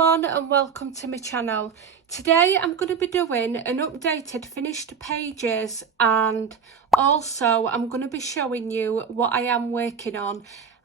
everyone and welcome to my channel. Today I'm going to be doing an updated finished pages, and also I'm going to be showing you what I am working on.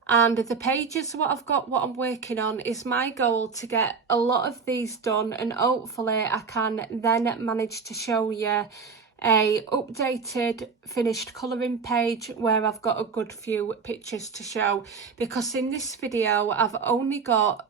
And the pages what I'm working on is my goal to get a lot of these done, and hopefully I can then manage to show you a updated finished colouring page where I've got a good few pictures to show, because in this video I've only got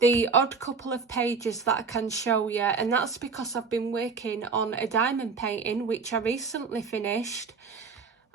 the odd couple of pages that I can show you, and that's because I've been working on a diamond painting which I recently finished,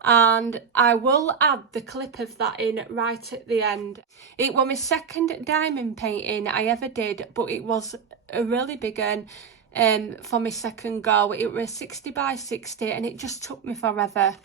and I will add the clip of that in right at the end. It was my second diamond painting I ever did, but it was a really big one for my second go. It was 60 by 60 and it just took me forever.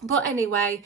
But anyway,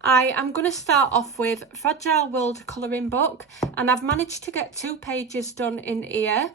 I am going to start off with Fragile World colouring book, and I've managed to get 2 pages done in here.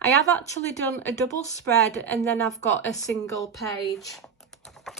I have actually done a double spread and then I've got a single page,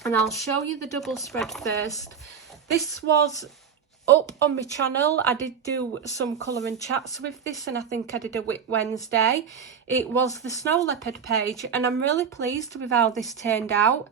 and I'll show you the double spread first. This was up on my channel. I did do some colouring chats with this, and I think I did a Whit Wednesday. It was the Snow Leopard page, and I'm really pleased with how this turned out.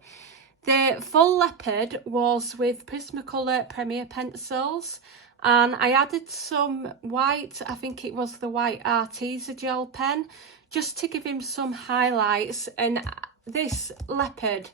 The full leopard was with Prismacolor Premier pencils, and I added some white, I think it was the white Arteza gel pen, just to give him some highlights. And this leopard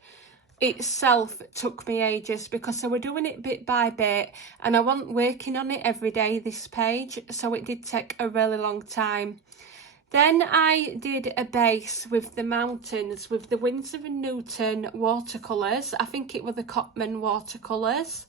itself took me ages because I were doing it bit by bit and I wasn't working on it every day, this page, so it did take a really long time. Then I did a base with the mountains with the Winsor & Newton watercolours. I think it were the Cotman watercolours.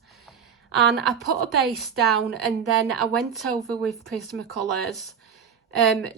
And I put a base down and then I went over with Prismacolors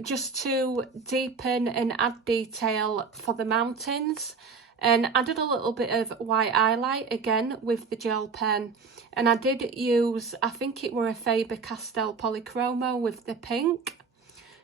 just to deepen and add detail for the mountains. And I did a little bit of white highlight again with the gel pen. And I did use, I think it were a Faber-Castell Polychromo with the pink,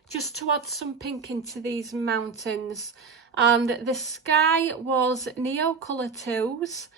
just to add some pink into these mountains. And the sky was Neo Colour 2s,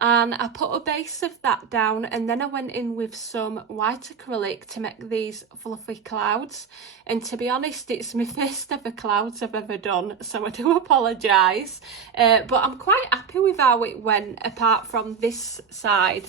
and I put a base of that down, and then I went in with some white acrylic to make these fluffy clouds. And to be honest, it's my first ever clouds I've ever done, so I do apologise, but I'm quite happy with how it went, apart from this side.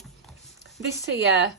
This here,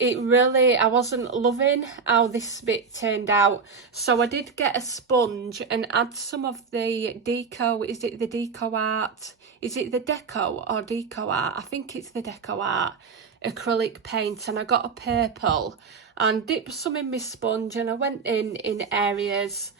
I wasn't loving how this bit turned out, so I did get a sponge and add some of the deco. Is it the deco art? Is it the deco or deco art? I think it's the deco art acrylic paint, and I got a purple and dipped some in my sponge, and I went in areas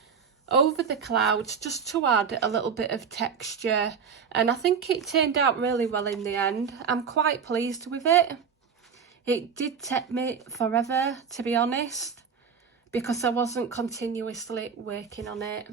over the clouds just to add a little bit of texture, and I think it turned out really well in the end. I'm quite pleased with it. It did take me forever, to be honest, because I wasn't continuously working on it.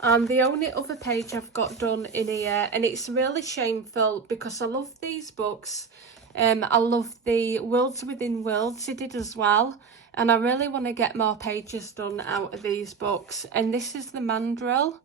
And the only other page I've got done in here, and it's really shameful because I love these books. I love the Worlds Within Worlds he did as well, and I really want to get more pages done out of these books. And this is the Mandrill,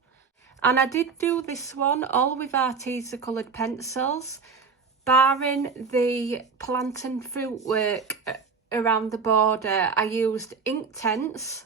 and I did do this one all with Arteza coloured pencils, barring the plant and fruit work around the border. I used Inktense,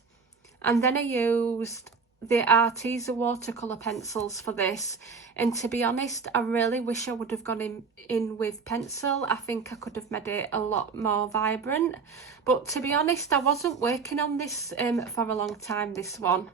and then I used the Arteza watercolour pencils for this. And to be honest, I really wish I would have gone in with pencil. I think I could have made it a lot more vibrant. But to be honest, I wasn't working on this for a long time, this one.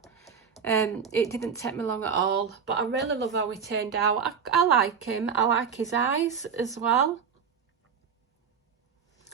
It didn't take me long at all, but I really love how he turned out. I like him. I like his eyes as well.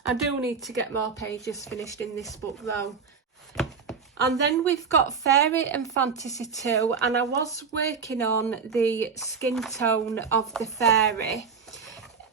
I do need to get more pages finished in this book though. And then we've got Fairy and Fantasy 2, and I was working on the skin tone of the fairy,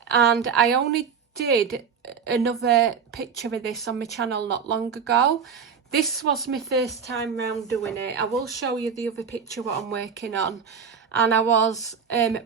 and I only did another picture of this on my channel not long ago. This was my first time round doing it. I will show you the other picture what I'm working on. And I was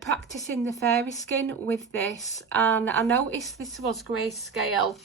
practicing the fairy skin with this, and I noticed this was grayscale,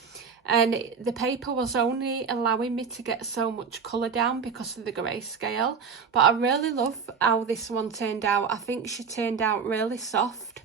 and the paper was only allowing me to get so much colour down because of the grayscale. But I really love how this one turned out. I think she turned out really soft,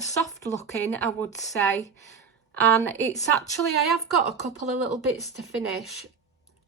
soft looking, I would say. And it's actually, I have got a couple of little bits to finish.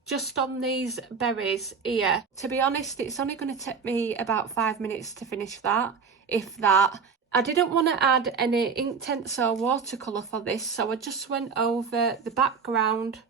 just on these berries here. To be honest, it's only going to take me about 5 minutes to finish that, if that. I didn't want to add any Inktense or watercolour for this, so I just went over the background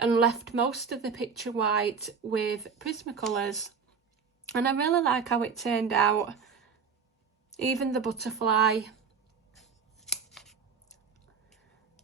and left most of the picture white with Prismacolors. And I really like how it turned out, even the butterfly.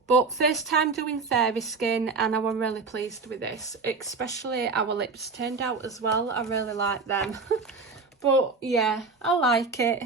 But first time doing fairy skin, and I was really pleased with this, especially our lips turned out as well. I really like them. But yeah, I like it.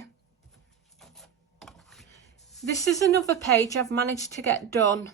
This is another page I've managed to get done,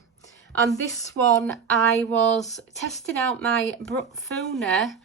and this one I was testing out my Brook Funa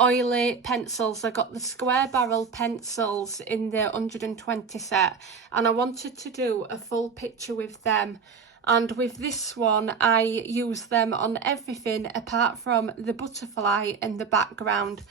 oily pencils. I got the square barrel pencils in the 120 set, and I wanted to do a full picture with them. And with this one, I use them on everything apart from the butterfly and the background.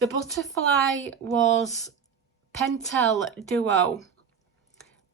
The butterfly was Pentel Duo,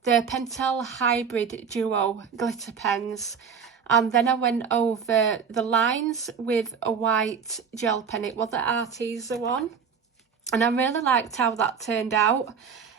the Pentel Hybrid Duo glitter pens. And then I went over the lines with a white gel pen. It was the Arteza one. And I really liked how that turned out.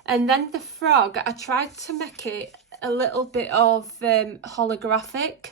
And then the frog, I tried to make it a little bit of holographic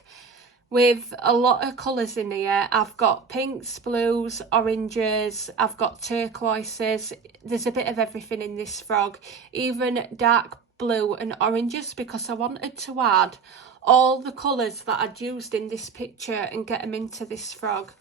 with a lot of colours in here. I've got pinks, blues, oranges, I've got turquoises. There's a bit of everything in this frog, even dark blue and oranges, because I wanted to add all the colours that I'd used in this picture and get them into this frog.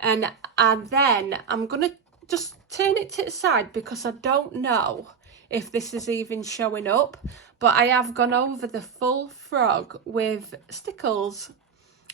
And then I'm going to just turn it to the side because I don't know if this is even showing up, but I have gone over the full frog with stickles,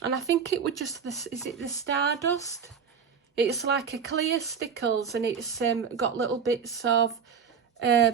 and I think it would just, is it the Stardust? It's like a clear stickles, and it's got little bits of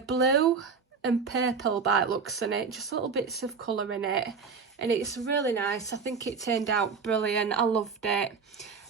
blue and purple by it looks in it, just little bits of colour in it, and it's really nice. I think it turned out brilliant. I loved it.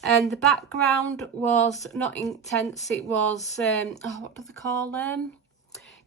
And the background was not Inktense, it was what do they call them?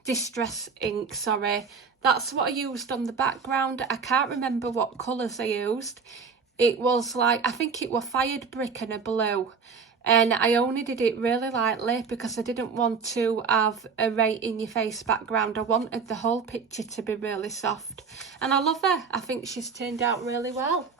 Distress ink, sorry. That's what I used on the background. I can't remember what colours I used. It was like, I think it was Fired Brick and a blue. And I only did it really lightly because I didn't want to have a right in your face background. I wanted the whole picture to be really soft. And I love her. I think she's turned out really well.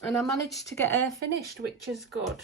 And I managed to get her finished, which is good.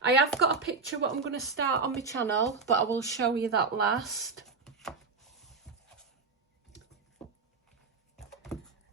I have got a picture what I'm going to start on my channel, but I will show you that last.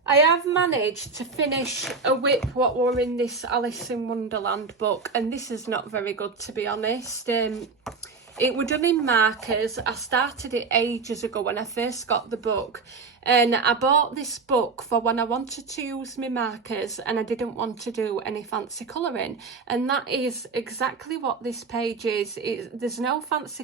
I have managed to finish a whip what were in this Alice in Wonderland book, and this is not very good, to be honest. It was done in markers. I started it ages ago when I first got the book, and I bought this book for when I wanted to use my markers and I didn't want to do any fancy colouring, and that is exactly what this page is. There's no fancy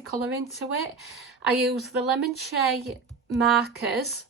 colouring to it. I use the Lemon Shea markers.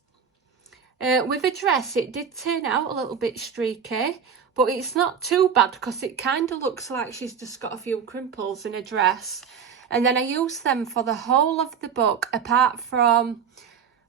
With a dress, it did turn out a little bit streaky, but it's not too bad because it kind of looks like she's just got a few crimples in a dress. And then I used them for the whole of the book, apart from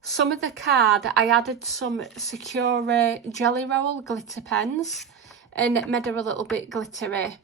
some of the card. I added some Secura Jelly Roll glitter pens and made her a little bit glittery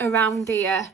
around here.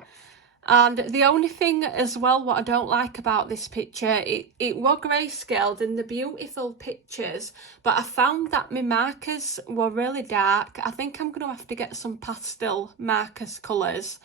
And the only thing as well what I don't like about this picture, it was grayscaled and the beautiful pictures, but I found that my markers were really dark. I think I'm going to have to get some pastel markers colours.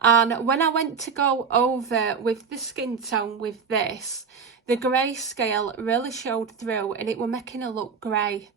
And when I went to go over with the skin tone with this, the grayscale really showed through and it was making her look grey.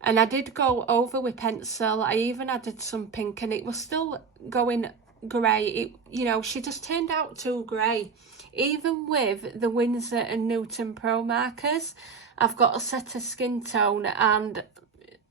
And I did go over with pencil. I even added some pink and it was still going grey. You know, she just turned out too grey. Even with the Winsor and Newton Pro markers, I've got a set of skin tone and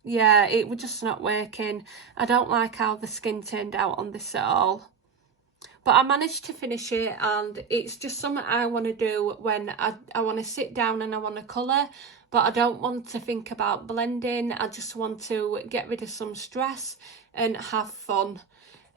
yeah, it was just not working. I don't like how the skin turned out on this at all. But I managed to finish it, and it's just something I want to do when I want to sit down and I want to colour, but I don't want to think about blending. I just want to get rid of some stress and have fun.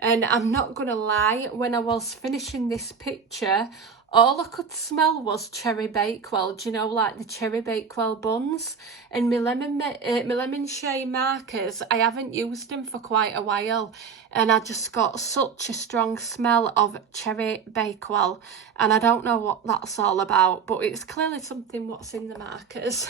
And I'm not going to lie, when I was finishing this picture, all I could smell was cherry bakewell. Do you know, like the cherry bakewell buns? And my lemon shea markers, I haven't used them for quite a while, and I just got such a strong smell of cherry bakewell, and I don't know what that's all about, but it's clearly something what's in the markers.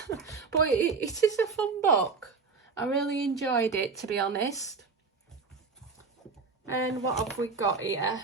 But it is a fun book. I really enjoyed it, to be honest. And what have we got here?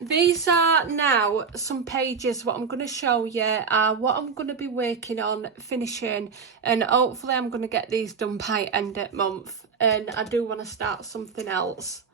These are now some pages. What I'm going to show you are what I'm going to be working on finishing, and hopefully I'm going to get these done by end of month, and I do want to start something else.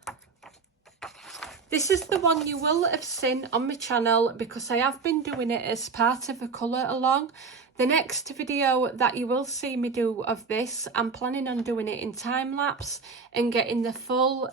This is the one you will have seen on my channel because I have been doing it as part of a colour along. The next video that you will see me do of this, I'm planning on doing it in time lapse and getting the full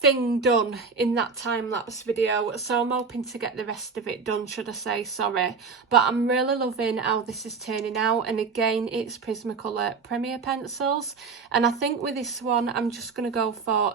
thing done in that time-lapse video, so I'm hoping to get the rest of it done, should I say, sorry. But I'm really loving how this is turning out, and again it's Prismacolor Premier pencils, and I think with this one I'm just going to go for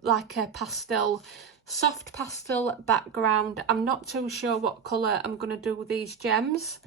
like a pastel, soft pastel background. I'm not too sure what colour I'm going to do with these gems,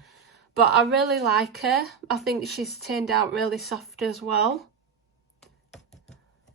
but I really like her. I think she's turned out really soft as well.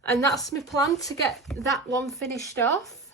And that's my plan, to get that one finished off.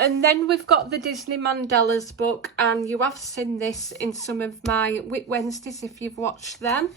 And then we've got the Disney Mandalas book, and you have seen this in some of my Wit Wednesdays if you've watched them.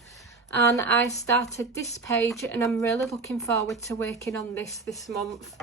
And I started this page, and I'm really looking forward to working on this month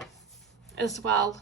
as well.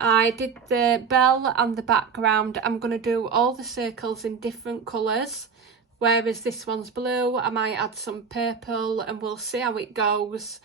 I did the bell and the background. I'm going to do all the circles in different colours. Whereas this one's blue, I might add some purple, and we'll see how it goes.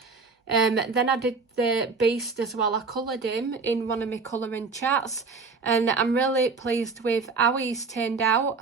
Then I did the beast as well. I coloured him in one of my colouring chats, and I'm really pleased with how he's turned out.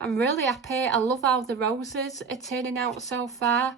I'm really happy. I love how the roses are turning out so far,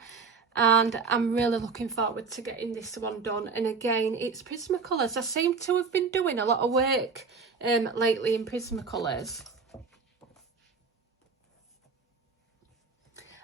and I'm really looking forward to getting this one done. And again, it's Prismacolors. I seem to have been doing a lot of work lately in Prismacolors.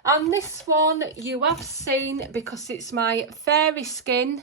And this one you have seen because it's my fairy skin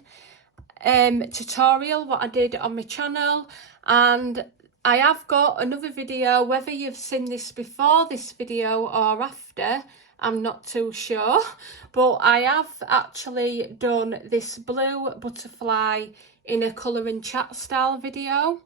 tutorial, what I did on my channel. And I have got another video, whether you've seen this before this video or after, I'm not too sure. But I have actually done this blue butterfly in a colour and chat style video.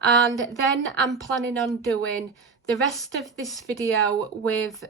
And then I'm planning on doing the rest of this video with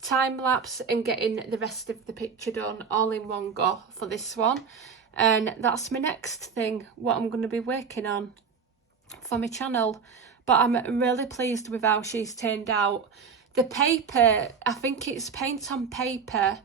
time lapse and getting the rest of the picture done all in one go for this one. And that's my next thing, what I'm going to be working on for my channel. But I'm really pleased with how she's turned out. The paper, I think it's paint on paper,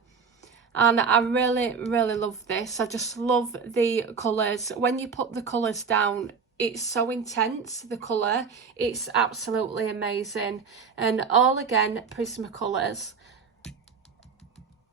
and I really love this. I just love the colours. When you put the colours down, it's so intense, the colour. It's absolutely amazing. And all again, Prismacolors.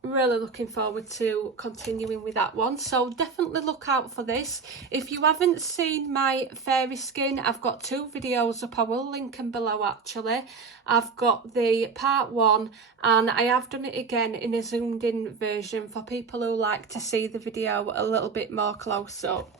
Really looking forward to continuing with that one, so definitely look out for this. If you haven't seen my fairy skin, I've got 2 videos up. I will link them below actually. I've got the part 1, and I have done it again in a zoomed in version for people who like to see the video a little bit more close up.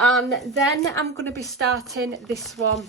And then I'm going to be starting this one.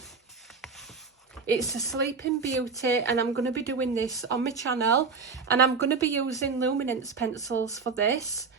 It's a Sleeping Beauty, and I'm going to be doing this on my channel, and I'm going to be using luminance pencils for this.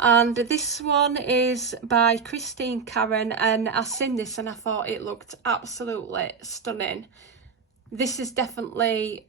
And this one is by Christine Karen, and I seen this and I thought it looked absolutely stunning. This is definitely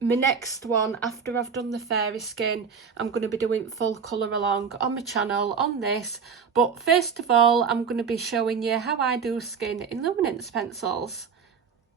my next one after I've done the fairy skin. I'm going to be doing full colour along on my channel on this, but first of all I'm going to be showing you how I do skin in luminance pencils.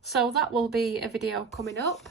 So that will be a video coming up.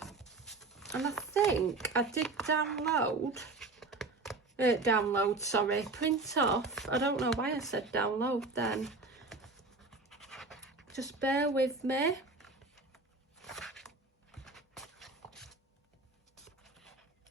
And I think I did print off. I don't know why I said download then. Just bear with me.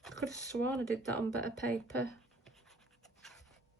I could have sworn I did that on better paper.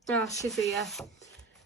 Ah, she's here.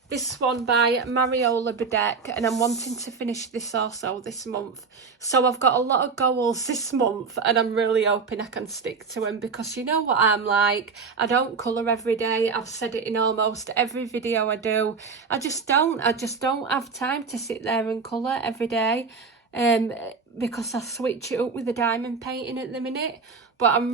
This one by Mariola Bedeck, and I'm wanting to finish this also this month. So I've got a lot of goals this month, and I'm really hoping I can stick to them, because you know what I'm like. I don't colour every day. I've said it in almost every video I do. I just don't have time to sit there and colour every day, because I switch it up with the diamond painting at the minute. But I'm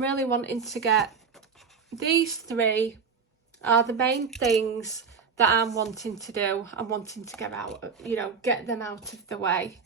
really wanting to get these three are the main things that I'm wanting to do. I'm wanting to get out, you know, get them out of the way.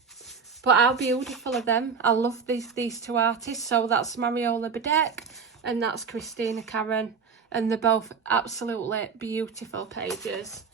But how beautiful are them? I love these two artists. So that's Mariola Bedeck and that's Christina Karen. And they're both absolutely beautiful pages.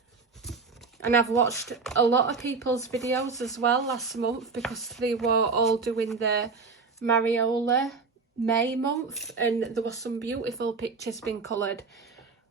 And I've watched a lot of people's videos as well last month, because they were all doing the Mariola May month. And there were some beautiful pictures being coloured.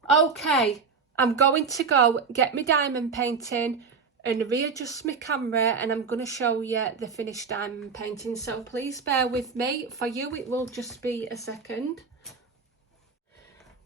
Okay. I'm going to go get my diamond painting and readjust my camera, and I'm going to show you the finished diamond painting. So please bear with me. For you, it will just be a second.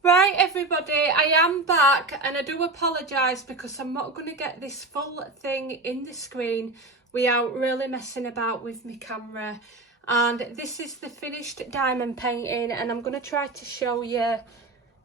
Right, everybody, I am back, and I do apologise because I'm not going to get this full thing in the screen without really messing about with my camera. And this is the finished diamond painting, and I'm going to try to show you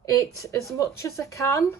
it as much as I can.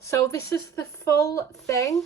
So this is the full thing,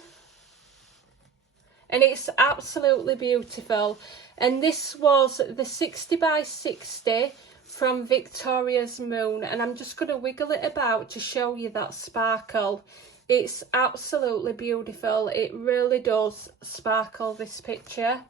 and it's absolutely beautiful. And this was the 60 by 60 from Victoria's Moon, and I'm just going to wiggle it about to show you that sparkle. It's absolutely beautiful. It really does sparkle, this picture.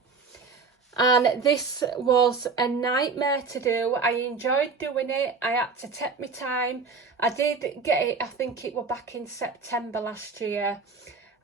And this was a nightmare to do. I enjoyed doing it. I had to take my time. I did get it, I think it was back in September last year.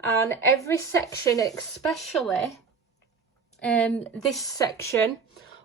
And every section, especially this section,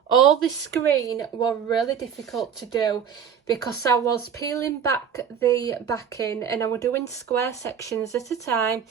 all the screen were really difficult to do, because I was peeling back the backing and I was doing square sections at a time.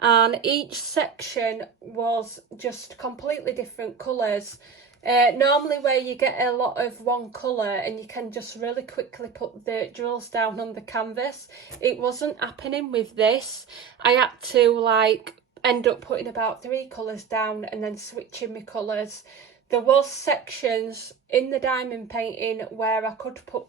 And each section was just completely different colours. Normally where you get a lot of one colour and you can just really quickly put the drills down on the canvas, it wasn't happening with this. I had to like end up putting about 3 colours down and then switching my colours. There was sections in the diamond painting where I could put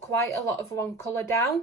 quite a lot of one colour down.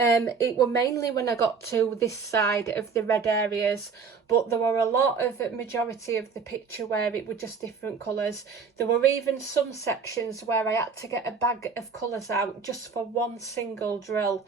It were mainly when I got to this side of the red areas, but there were a lot of majority of the picture where it were just different colours. There were even some sections where I had to get a bag of colours out just for one single drill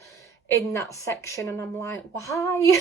in that section, and I'm like, why?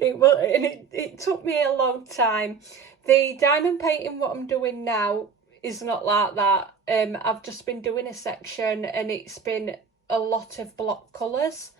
It took me a long time. The diamond painting what I'm doing now is not like that. I've just been doing a section and it's been a lot of block colours.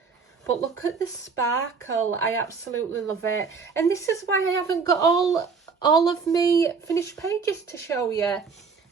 But look at the sparkle. I absolutely love it. And this is why I haven't got all of me finished pages to show you,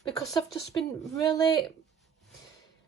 because I've just been really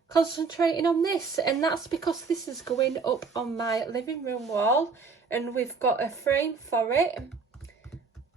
concentrating on this. And that's because this is going up on my living room wall, and we've got a frame for it.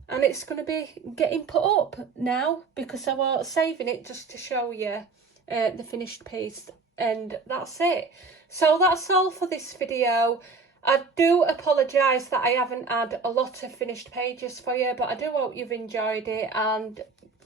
And it's going to be getting put up now, because I was saving it just to show you the finished piece. And that's it. So that's all for this video. I do apologise that I haven't had a lot of finished pages for you, but I do hope you've enjoyed it, and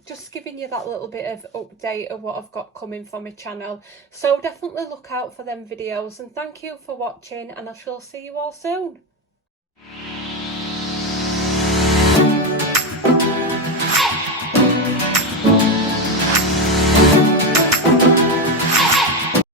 just giving you that little bit of update of what I've got coming for my channel. So definitely look out for them videos, and thank you for watching, and I shall see you all soon.